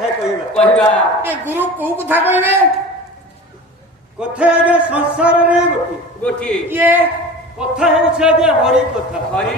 कथा कहबा कहबा ए गुरु को कथा कहबे कथा आगे संसार रे गोटी ये कथा हेउछ आगे हरि कथा हरि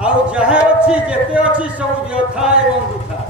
आउ जहा अछि जेते अछि सब व्यथा एवं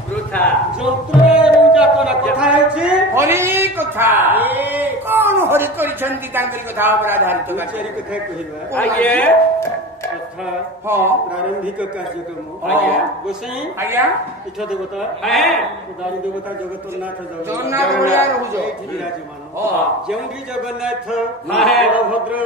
वृथा जंत्र एवं जातना कथा हेउछि हरि कथा कौन हरि करिसंती तांकरी कथा पर आधारित चेरी कथा कहबा आगे कथा हां प्रारंभिक कार्यक्रम आज्ञा गोसाई आज्ञा इठ देवता दारी देवता जगतनाथ जगन्नाथ बलिया रहू विराजमान हां जेउंठी जगन्नाथ बलभद्र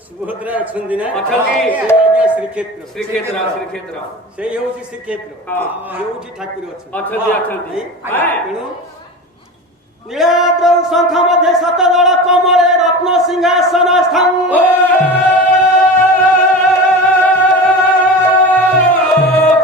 सुभद्रा अछंदी ना श्रीक्षेत्र से होउछि श्रीक्षेत्र जोउठी ठाकुर अछंदी तेणु नीलाद्रौ शंख मध्ये शतदल कमले रत्न सिंहासन स्थान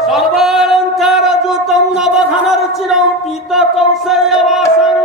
सर्वालंकार जुतम नवघन रुचिरं पीत कौशयवासं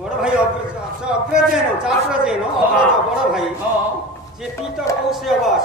बड़ भाई अग्रजन चात्रजन बड़ भाई जे पीत कौशयवास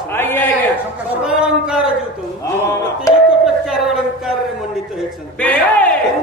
सर्वालंकार जुतम प्रत्येक प्रकार अलंकार रे मंडित हेछन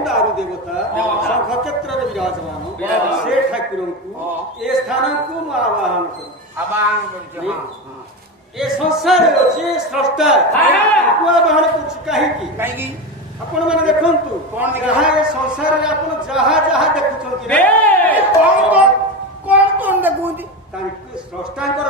दारु देवता शंखक्षेत्र रे विराजमान से ठाकुर को ए स्थान को आवाहन कर ए संसार जे स्रष्टा को आवाहन कुछ काहे की आपण माने देखंतु कोन जहा ए संसार रे आपण जहा जहा देखुछंती रे कोन देखुंती तांके स्रष्टांकर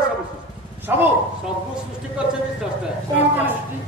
सब सृष्टि करछंती स्रष्टा कोन सृष्टि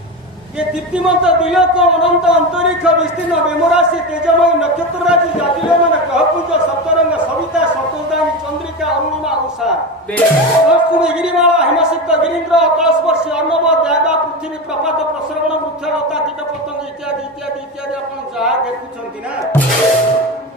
ये दीप्तिमंत दिलोक अनंत अंतरिक्ष विस्तीर्ण विमराशि तेजमय नक्षत्र राशि जातिलो माने कहपुज सप्तरंग सविता सतोदानी चंद्रिका अरुणिमा उषा लक्ष्मी गिरिमाला हिमसिक्त गिरीन्द्र कलस्पर्शी अर्णव दागा पृथ्वी प्रपात प्रसरवण वृक्षलता कीट पतंग इत्यादि इत्यादि इत्यादि आपण जहा देखुछंती ना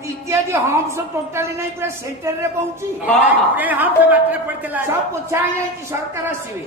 इत्यादि हम सब टोटली नहीं पूरा सेंटर रे पहुंची रे हम सब बाटरे पड़तेला सब पूछा है कि सरकार आसीबे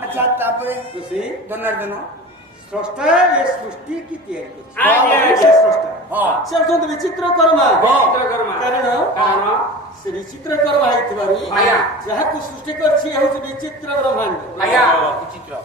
अच्छा तापरे खुशी दनर्दन स्रष्टा ये सृष्टि की तैयारी से स्रष्टा से जो विचित्र कर्मा कारण से विचित्र कर्मा हेतबारी जहा को सृष्टि करछि हेउ विचित्र ब्रह्मांड विचित्र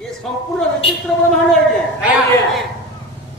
ये संपूर्ण विचित्र ब्रह्मांड है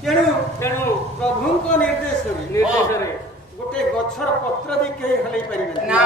तेणु प्रभु को निर्देश रे गोटे गछर पत्र भी कहीं हलई परिबे ना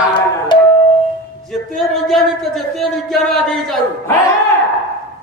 जेते वैज्ञानिक जेते विज्ञान आगे जाऊ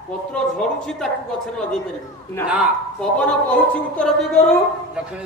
पत्र झड़ुछि ताकू गछर लगे परिबे ना पवन बहुछि उत्तर दिगरु दक्षिण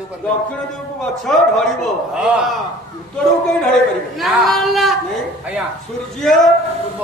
दिगକୁ गछ ढळिबो उत्तरु कहीं ढळी परिबे ना नहीं आया सूर्य पूर्व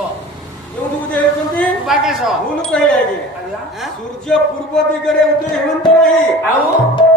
केउठु उदय होतंती बाकेश भूल कहि आगे सूर्य पूर्व दिगरे उदय होंत नहीं आउ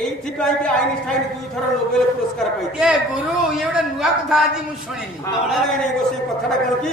एथि पाई के आइनस्टाइन दुई थर नोबेल पुरस्कार पाइते ए गुरु ये गोटे नुआ कथा आज मु सुनिली हमरा नै गो से कथाटा कोन की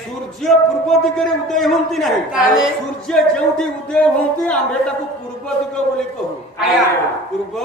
सूर्य पूर्व दिगरे उदय होंती नहीं सूर्य जेउठी उदय होंती आमे ताकू पूर्व दिग बोली कहू आया पूर्व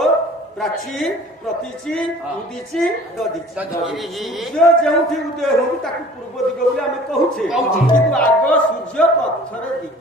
प्राची प्रतीची उदीची ददीची सूर्य जेउठी उदय होंती ताकू पूर्व दिग बोली आमे कहूछे किंतु आग सूर्य पथरे दिग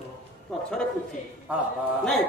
पथरे पृथ्वी नहीं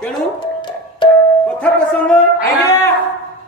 तेणु कथा प्रसंग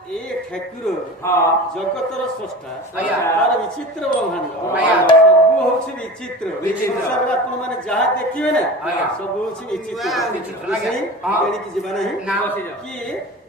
ଏ ଠାକୁର ହଁ ଜଗତର ସ୍ରଷ୍ଟା ଆଜ୍ଞା। ତାର ବିଚିତ୍ର ବ୍ରହ୍ମାଣ୍ଡ ଆଜ୍ଞା। ସବୁ ହଉଛି ବିଚିତ୍ର ବିଚିତ୍ର। ସଂସାରରେ ଆପଣ ମାନେ ଯାହା ଦେଖିବେ ନା ଆଜ୍ଞା। ସବୁ ହଉଛି ବିଚିତ୍ର ବିଚିତ୍ର। ରୋଷେଇ ହଁ। ଏଣିକି ଯିବା ନାହିଁ ନା କି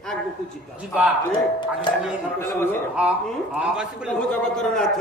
ଆଗକୁ ଯିବା ଯିବା ହେ? ଆଗେ ଚାଲିଲେ। ହଁ ହଁ ପ୍ରଭୁ ଜଗତର ନାଥ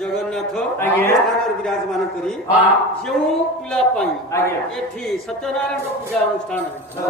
ଜଗନ୍ନାଥ ଆଜ୍ଞା। ଏ ସ୍ଥାନରେ ବିରାଜମାନ କରି ହଁ। ଯେଉଁ ପିଲା ପାଇଁ ଆଜ୍ଞା। ଏଠି ସତ୍ୟନାରାୟଣ ପୂଜା ଅନୁଷ୍ଠାନ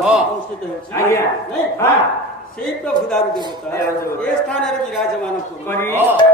ହଁ। ଅନୁଷ୍ଠିତ ହେଉଛି ଆଜ୍ଞା। ନାଇଁ? ହଁ। ସେଇ ପ୍ରଭୁ ଦାରୁ ଦେବତା ଦେବତା। ଏ ସ୍ଥାନରେ ବିରାଜମାନ କରି।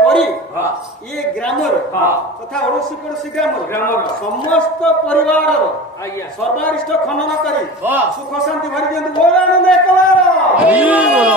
କରି ହଁ। ଏ ଗ୍ରାମର ହଁ। ତଥା ଅଡ଼ୋଶୀ ପଡ଼ୋଶୀ ଗ୍ରାମର ଗ୍ରାମର। ସମସ୍ତ ପରିବାରର ଆଜ୍ଞା। ସର୍ବାରିଷ୍ଟ ଖନନ କରି ହଁ। ସୁଖ ଶାନ୍ତି ଭରି ଦିଅନ୍ତୁ। ବୋଲ ଆନନ୍ଦ ଏକବାର। ହରି ବୋଲ।